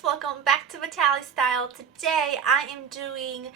guys, welcome back to Vitale Style. Today I am doing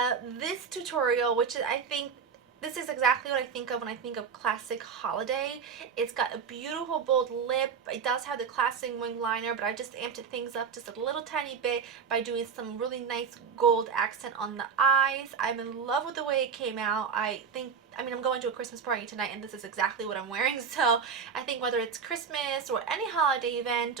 this tutorial, which is, I think this is exactly what I think of when I think of classic holiday. It's got a beautiful bold lip. It does have the classic wing liner, but I just amped things up just a little tiny bit by doing some really nice gold accent on the eyes. I'm in love with the way it came out. I mean, I'm going to a Christmas party tonight and this is exactly what I'm wearing, so I think whether it's Christmas or any holiday event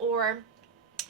or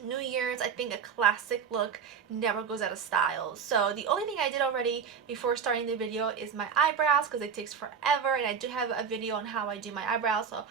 New Year's, I think a classic look never goes out of style. So the only thing I did already before starting the video is my eyebrows, because it takes forever, and I do have a video on how I do my eyebrows, so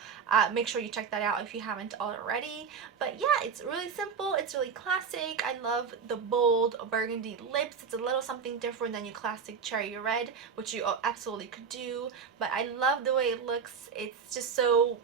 make sure you check that out if you haven't already. But yeah, it's really simple, it's really classic. I love the bold burgundy lips. It's a little something different than your classic cherry red, which you absolutely could do, but I love the way it looks. It's just so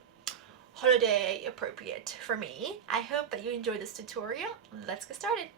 holiday appropriate for me. I hope that you enjoy this tutorial. Let's get started.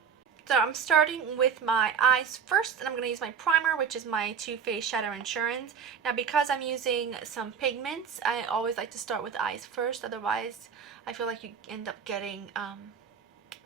So I'm starting with my eyes first, and I'm going to use my primer, which is my Too Faced Shadow Insurance. Now, because I'm using some pigments, I always like to start with eyes first, otherwise I feel like you end up getting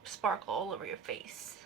sparkle all over your face.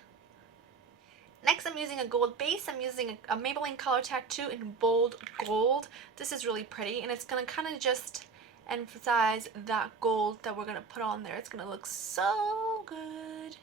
Next, I'm using a gold base. I'm using a Maybelline Color Tattoo in bold gold. This is really pretty, and it's going to kind of just emphasize that gold that we're going to put on there. It's going to look so good.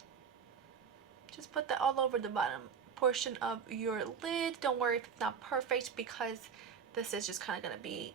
Just put that all over the bottom portion of your lid. Don't worry if it's not perfect, because this is just kind of going to be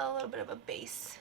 a little bit of a base.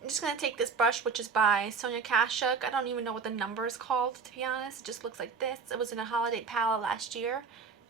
I'm just going to take this brush, which is by Sonia Kashuk. I don't even know what the number is called, to be honest. It just looks like this. It was in a holiday palette last year.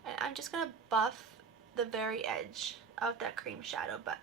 And I'm just going to buff the very edge of that cream shadow, but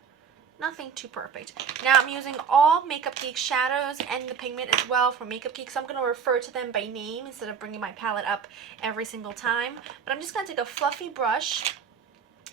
nothing too perfect. Now I'm using all Makeup Geek shadows and the pigment as well for Makeup Geek, so I'm going to refer to them by name instead of bringing my palette up every single time. But I'm just going to take a fluffy brush.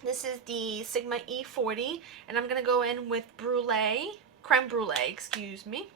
This is the Sigma E40, and I'm going to go in with Brulee, Creme Brulee, excuse me.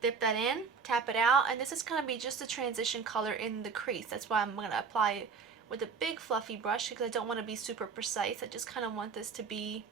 Dip that in, tap it out, and this is going to be just a transition color in the crease. That's why I'm going to apply it with a big fluffy brush, because I don't want to be super precise. I just kind of want this to be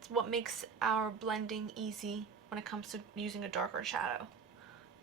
it's what makes our blending easy when it comes to using a darker shadow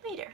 later.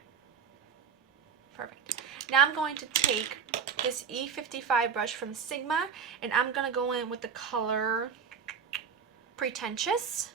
Perfect. Now I'm going to take this E55 brush from Sigma, and I'm going to go in with the color Pretentious.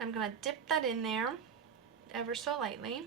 I'm going to dip that in there ever so lightly.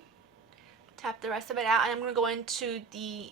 Tap the rest of it out, and I'm going to go into the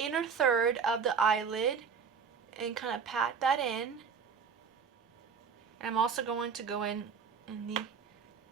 inner third of the eyelid and kind of pat that in. And I'm also going to go in the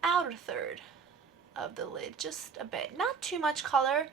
outer third of the lid, just a bit. Not too much color,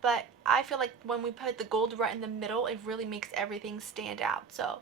but I feel like when we put the gold right in the middle, it really makes everything stand out. So,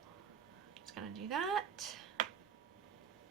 just going to do that. I'm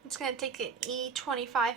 just going to take an E25,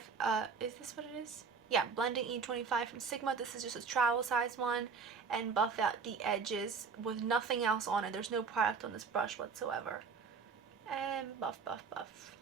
is this what it is? Yeah, blending E25 from Sigma. This is just a travel size one, and buff out the edges with nothing else on it. There's no product on this brush whatsoever. And buff, buff, buff.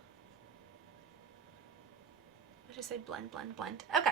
Just say blend, blend, blend. Okay,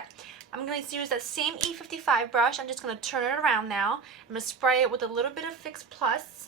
I'm going to use that same E55 brush. I'm just going to turn it around now. I'm going to spray it with a little bit of Fix Plus,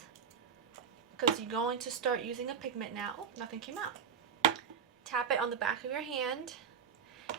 because you're going to start using a pigment now. Oh, nothing came out. Tap it on the back of your hand,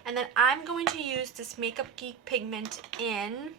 and then I'm going to use this Makeup Geek pigment in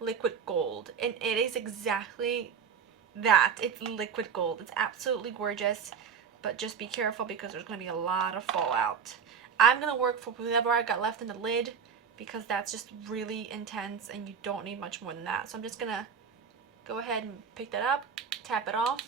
liquid gold, and it is exactly that. It's liquid gold. It's absolutely gorgeous, but just be careful because there's going to be a lot of fallout. I'm going to work for whatever I got left in the lid, because that's just really intense and you don't need much more than that. So I'm just going to go ahead and pick that up, tap it off,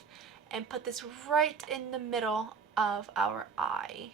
and put this right in the middle of our eye.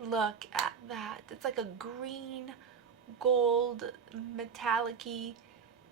Look at that. It's like a green, gold, metallic-y,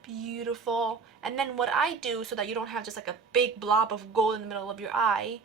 beautiful. And then what I do, so that you don't have just like a big blob of gold in the middle of your eye,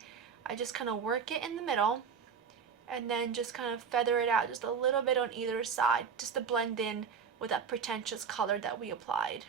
I just kind of work it in the middle, and then just kind of feather it out just a little bit on either side, just to blend in with that Pretentious color that we applied.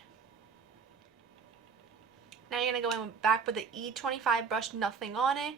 Now you're going to go in back with the E25 brush, nothing on it,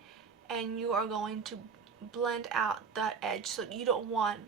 and you are going to blend out that edge. So you don't want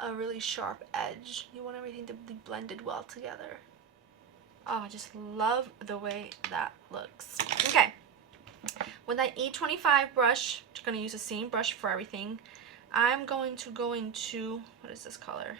a really sharp edge. You want everything to be blended well together. Oh, I just love the way that looks. Okay. With that E25 brush, I'm going to use the same brush for everything. I'm going to go into, what is this color?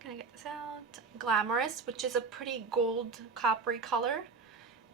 Can I get this out? Glamorous, which is a pretty gold coppery color.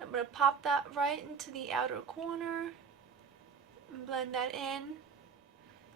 I'm going to pop that right into the outer corner and blend that in.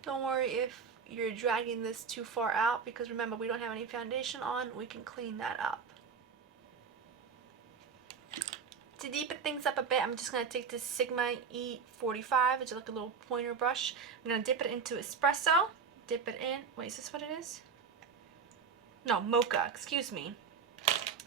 Don't worry if you're dragging this too far out, because remember, we don't have any foundation on. We can clean that up. To deepen things up a bit, I'm just going to take this Sigma E45, which is like a little pointer brush. I'm going to dip it into espresso. Dip it in. Wait, is this what it is? No, Mocha, excuse me.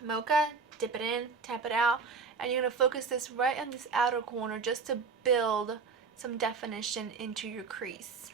Mocha, dip it in, tap it out, and you're going to focus this right on this outer corner just to build some definition into your crease.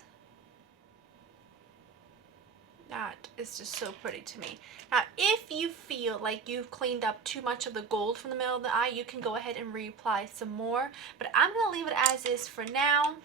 That is just so pretty to me. Now, if you feel like you've cleaned up too much of the gold from the middle of the eye, you can go ahead and reapply some more. But I'm going to leave it as is for now,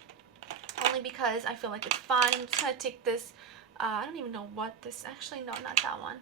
only because I feel like it's fine. I'm just going to take this, I don't even know what this, actually, no, not that one.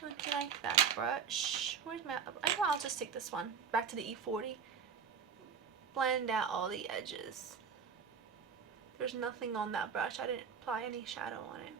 Don't you like that brush? Where's my, I'll just take this one, back to the E40. Blend out all the edges. There's nothing on that brush. I didn't apply any shadow on it.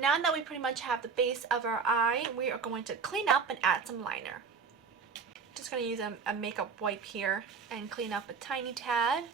Now that we pretty much have the base of our eye, we are going to clean up and add some liner. Just going to use a makeup wipe here and clean up a tiny tad.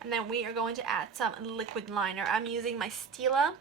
And then we are going to add some liquid liner. I'm using my Stila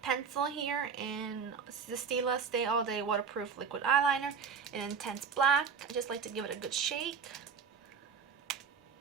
pencil here in the Stila Stay All Day Waterproof Liquid Eyeliner in Intense Black. I just like to give it a good shake.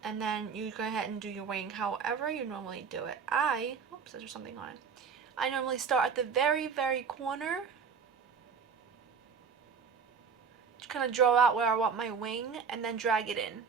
And then you go ahead and do your wing however you normally do it. Oops, there's something on it. I normally start at the very, very corner. Just kind of draw out where I want my wing and then drag it in.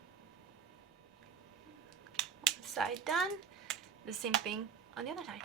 One side done. The same thing on the other side.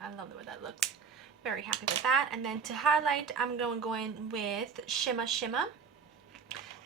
I love the way that looks. Very happy with that. And then to highlight, I'm going to go in with Shimma.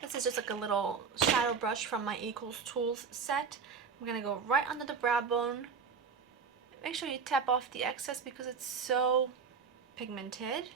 This is just like a little shadow brush from my Equals Tools set. I'm going to go right under the brow bone. Make sure you tap off the excess because it's so pigmented.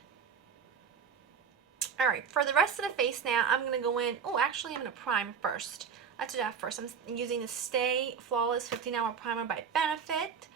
Alright, for the rest of the face now, I'm going to go in. Oh, actually, I'm going to prime first. Let's do that first. I'm using the Stay Flawless 15-Hour Primer by Benfit.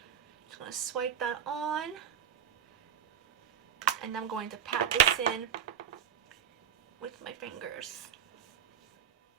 Just going to swipe that on. And I'm going to pat this in with my fingers.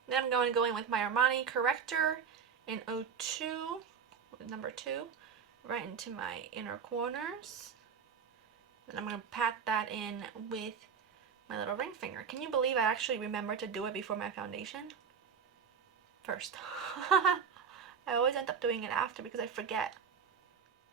Then I'm going to go in with my Armani Corrector in 02, number 2, right into my inner corners. Then I'm going to pat that in with my little ring finger. Can you believe I actually remembered to do it before my foundation? First. I always end up doing it after because I forget.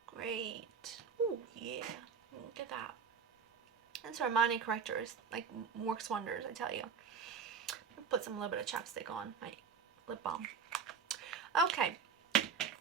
Great. Ooh, yeah. Look at that. This Armani Corrector is like works wonders, I tell you. Put some little bit of chapstick on my lip balm. Okay,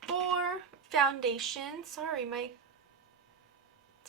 for foundation, sorry, it's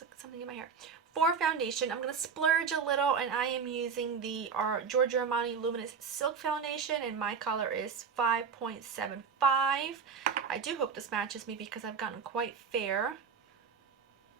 like something in my hair. For foundation, I'm gonna splurge a little, and I am using the Giorgio Armani Luminous Silk Foundation, and my color is 5.75. I do hope this matches me because I've gotten quite fair.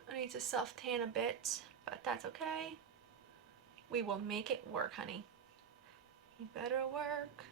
I need to self tan a bit, but that's okay. We will make it work, honey. You better work.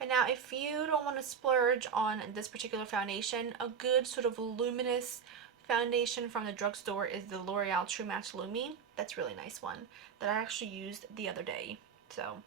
And now if you don't want to splurge on this particular foundation, a good sort of luminous foundation from the drugstore is the L'Oreal True Match Lumi. That's a really nice one that I actually used the other day. So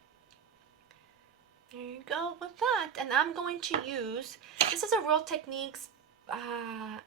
there you go with that. And I'm going to use, this is a Real Techniques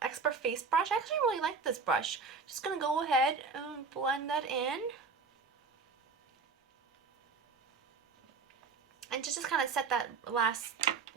Expert Face Brush. I actually really like this brush. Just going to go ahead and blend that in. And to just kind of set that last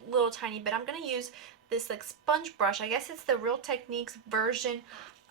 little tiny bit, I'm going to use this like sponge brush. I guess it's the Real Techniques version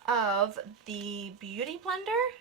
of the Beauty Blender.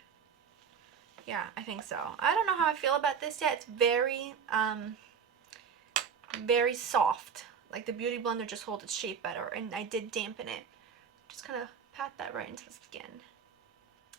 Yeah, I think so. I don't know how I feel about this yet. It's very, very soft. Like the Beauty Blender just holds its shape better, and I did dampen it. Just kind of pat that right into the skin.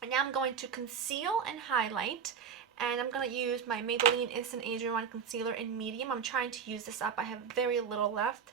And now I'm going to conceal and highlight. And I'm going to use my Maybelline Instant Age Rewind Concealer in medium. I'm trying to use this up. I have very little left,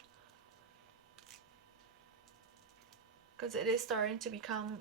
because it is starting to become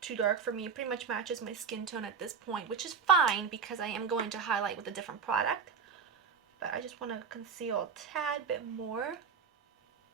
too dark for me. It pretty much matches my skin tone at this point, which is fine because I am going to highlight with a different product. But I just want to conceal a tad bit more.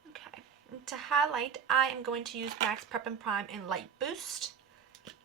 Okay, to highlight, I am going to use MAC Prep and Prime in Light Boost.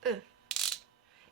Ooh.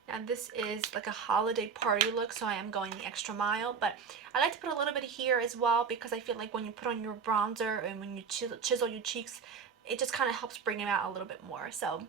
Now this is like a holiday party look, so I am going the extra mile, but I like to put a little bit here as well because I feel like when you put on your bronzer and when you chisel your cheeks, it just kind of helps bring them out a little bit more. So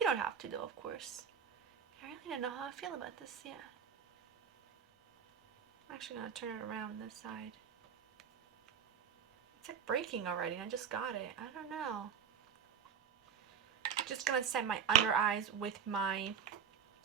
you don't have to though, of course. I really don't know how I feel about this yet. I'm actually going to turn it around this side. It's like breaking already, and I just got it. I don't know. Just going to set my under eyes with my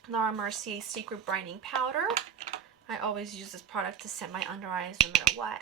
Laura Mercier Secret Brightening Powder. I always use this product to set my under eyes no matter what.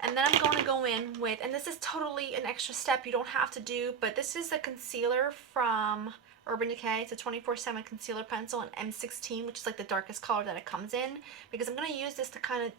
And then I'm going to go in with, and this is totally an extra step you don't have to do, but this is a concealer from Urban Decay. It's a 24/7 concealer pencil in M16, which is like the darkest color that it comes in, because I'm going to use this to kind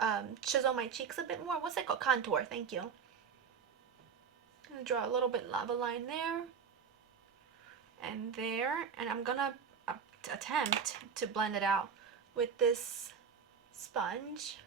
of chisel my cheeks a bit more. What's that called? Contour. Thank you. I'm going to draw a little bit of a line there and there, and I'm going to attempt to blend it out with this sponge.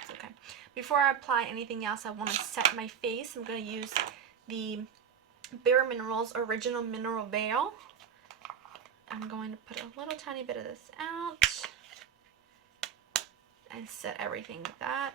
It's okay. Before I apply anything else, I want to set my face. I'm going to use the Bare Minerals Original Mineral Veil. I'm going to put a little tiny bit of this out and set everything with that.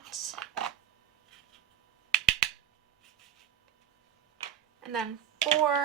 And then for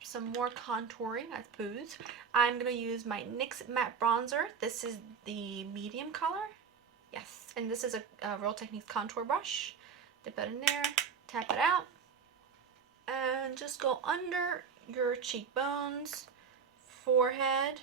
some more contouring, I suppose, I'm going to use my NYX Matte Bronzer. This is the medium color. Yes, and this is a Real Techniques contour brush. Dip that in there, tap it out, and just go under your cheekbones, forehead,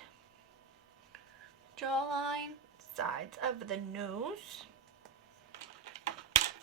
jawline, sides of the nose.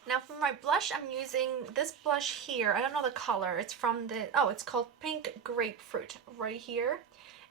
Now for my blush, I'm using this blush here. I don't know the color. It's from the, oh, it's called Pink Grapefruit right here.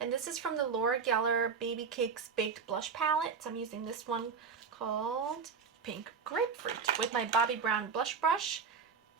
And this is from the Laura Geller Baby Cakes Baked Blush Palette. So I'm using this one called Pink Grapefruit with my Bobbi Brown blush brush.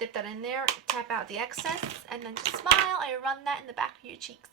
Dip that in there, tap out the excess, and then just smile. I run that in the back of your cheeks.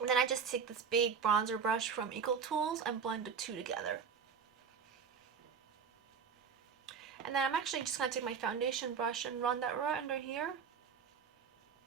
And then I just take this big bronzer brush from Equal Tools and blend the two together. And then I'm actually just going to take my foundation brush and run that right under here.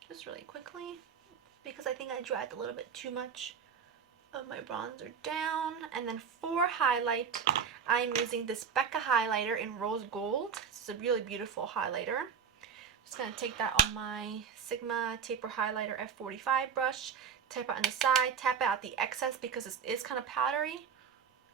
Just really quickly, because I think I dragged a little bit too much of my bronzer down. And then for highlight, I'm using this Becca highlighter in Rose Gold. This is a really beautiful highlighter. Just going to take that on my Sigma Taper Highlighter F45 brush, tap it on the side, tap out the excess because it is kind of powdery.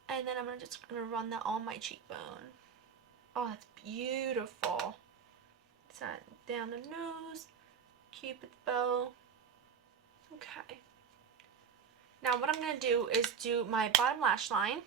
And then I'm just going to run that on my cheekbone. Oh, that's beautiful. Set down the nose, Cupid's bow. Okay. Now what I'm going to do is do my bottom lash line.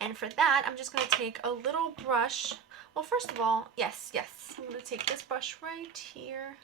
And for that, I'm just going to take a little brush. Well, first of all, yes. I'm going to take this brush right here.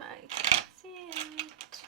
I can see it.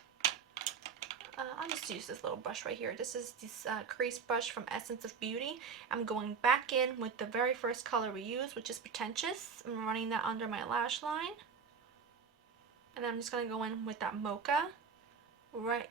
I'll just use this little brush right here. This is this crease brush from Essence of Beauty. I'm going back in with the very first color we used, which is Pretentious. I'm running that under my lash line. And then I'm just going to go in with that Mocha right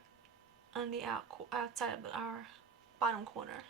on the outside of our bottom corner.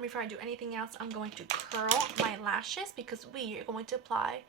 Before I do anything else, I'm going to curl my lashes because we are going to apply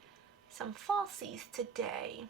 some falsies today.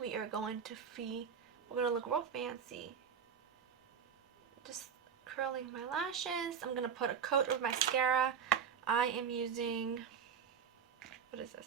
We are going to we're going to look real fancy. Just curling my lashes. I'm going to put a coat of mascara. I am using, what is this?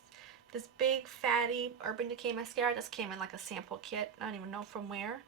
This big fatty Urban Decay mascara. This came in like a sample kit. I don't even know from where.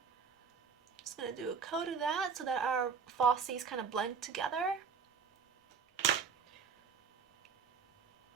Just going to do a coat of that so that our falsies kind of blend together.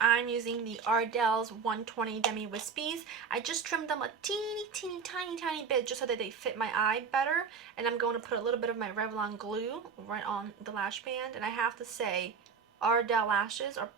I'm using the Ardell's 120 Demi Wispies. I just trimmed them a tiny bit just so that they fit my eye better. And I'm going to put a little bit of my Revlon glue right on the lash band. And I have to say, Ardell lashes are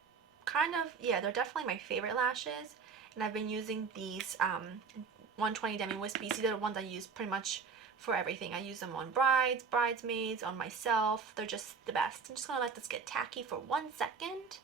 kind of, yeah, they're definitely my favorite lashes. And I've been using these 120 Demi Wispies. These are the ones I use pretty much for everything. I use them on brides, bridesmaids, on myself. They're just the best. I'm just going to let this get tacky for 1 second.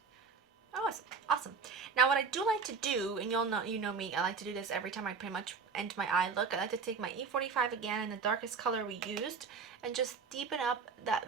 Oh, awesome. Now what I do like to do, and you know me, I like to do this every time I pretty much end my eye look. I like to take my E45 again in the darkest color we used and just deepen up that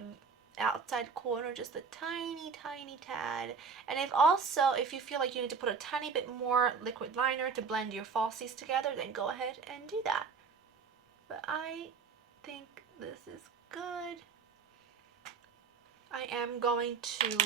outside corner just a tiny tad. And if you feel like you need to put a tiny bit more liquid liner to blend your falsies together, then go ahead and do that. But I think this is good. I am going to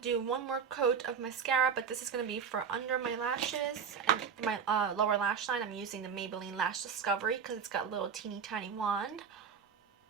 do one more coat of mascara, but this is going to be for under my lashes and my lower lash line. I'm using the Maybelline Lash Discovery because it's got a little teeny tiny wand,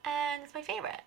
and it's my favorite.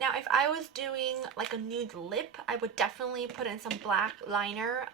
Now, if I was doing like a nude lip, I would definitely put in some black liner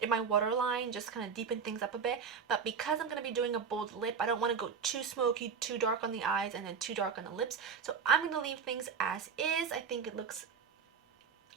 in my waterline, just kind of deepen things up a bit. But because I'm going to be doing a bold lip, I don't want to go too smoky, too dark on the eyes, and then too dark on the lips. So I'm going to leave things as is. I think it looks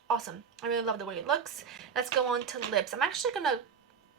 awesome. I really love the way it looks. Let's go on to lips. I'm actually going to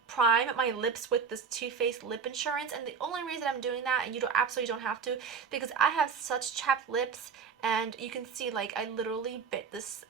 prime my lips with this Too Faced Lip Insurance, and the only reason I'm doing that, and you absolutely don't have to, because I have such chapped lips, and you can see like I literally bit this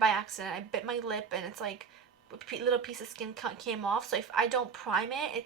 by accident. I bit my lip and it's like a little piece of skin came off. So if I don't prime it,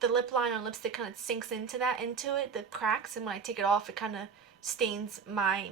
the lip liner and lipstick kind of sinks into the cracks, and when I take it off, it kind of stains my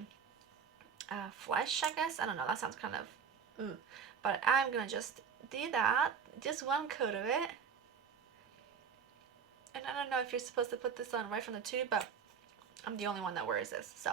flesh, I guess. I don't know, that sounds kind of but I'm gonna just do that, just one coat of it. And I don't know if you're supposed to put this on right from the tube, but I'm the only one that wears this, so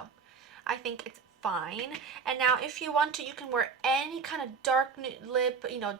I think it's fine. And now if you want to, you can wear any kind of dark lip, you know,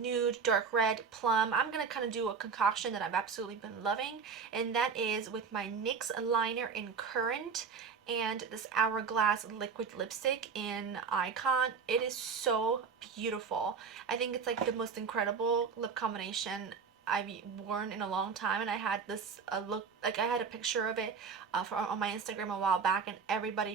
nude, dark red, plum. I'm going to kind of do a concoction that I've absolutely been loving, and that is with my NYX liner in Currant and this Hourglass liquid lipstick in Icon. It is so beautiful. I think it's like the most incredible lip combination I've worn in a long time, and I had this look, like I had a picture of it on my Instagram a while back, and everybody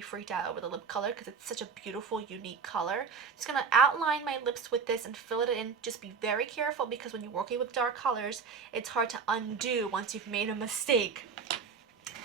freaked out over the lip color because it's such a beautiful, unique color. Just gonna outline my lips with this and fill it in. Just be very careful, because when you're working with dark colors, it's hard to undo once you've made a mistake.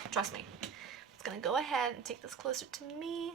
Trust me. Just gonna go ahead and take this closer to me.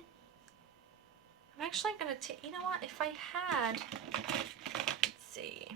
I'm actually gonna take, you know what, if I had, let's see.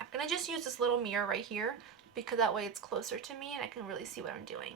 I'm gonna just use this little mirror right here, because that way it's closer to me and I can really see what I'm doing.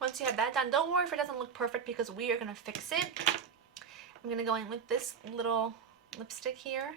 Once you have that done, don't worry if it doesn't look perfect, because we are gonna fix it. I'm gonna go in with this little lipstick here.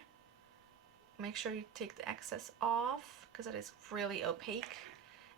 Make sure you take the excess off, because it is really opaque.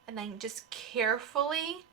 And then just carefully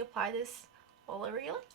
apply this all over your lips.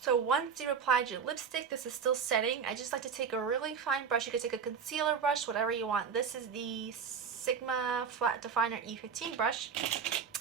So once you applied your lipstick, this is still setting. I just like to take a really fine brush. You can take a concealer brush, whatever you want. This is the Sigma Flat Definer E15 brush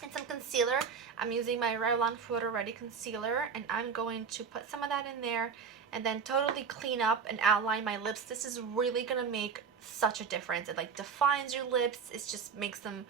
and some concealer. I'm using my Revlon Photo Ready concealer, and I'm going to put some of that in there and then totally clean up and outline my lips. This is really going to make such a difference. It like defines your lips. It just makes them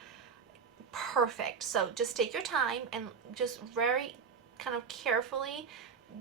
perfect. So just take your time and just very kind of carefully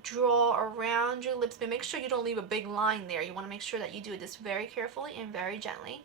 draw around your lips, but make sure you don't leave a big line there. You want to make sure that you do this very carefully and very gently.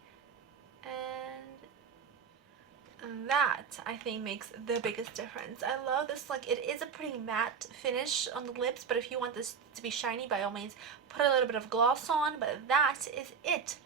And that, I think, makes the biggest difference. I love this. Like, it is a pretty matte finish on the lips, but if you want this to be shiny, by all means put a little bit of gloss on, but that is it.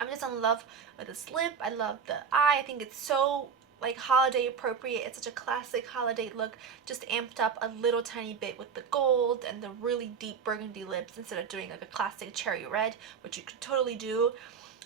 I'm just in love with this lip. I love the eye. I think it's so like holiday appropriate. It's such a classic holiday look, just amped up a little tiny bit with the gold and the really deep burgundy lips instead of doing like a classic cherry red, which you could totally do.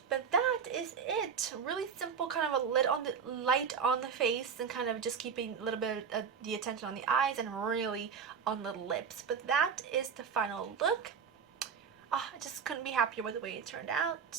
But that is it. Really simple, kind of a light on the face, and kind of just keeping a little bit of the attention on the eyes and really on the lips. But that is the final look. Oh, I just couldn't be happier with the way it turned out.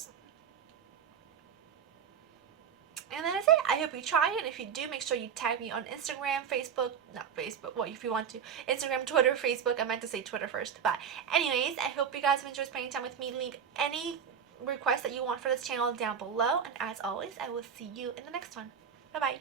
And that is it. I hope you try it. If you do, make sure you tag me on Instagram, Facebook, not Facebook, well, if you want to, Instagram, Twitter, Facebook. I meant to say Twitter first. But anyways, I hope you guys have enjoyed spending time with me. Leave any requests that you want for this channel down below. And as always, I will see you in the next one. Bye-bye.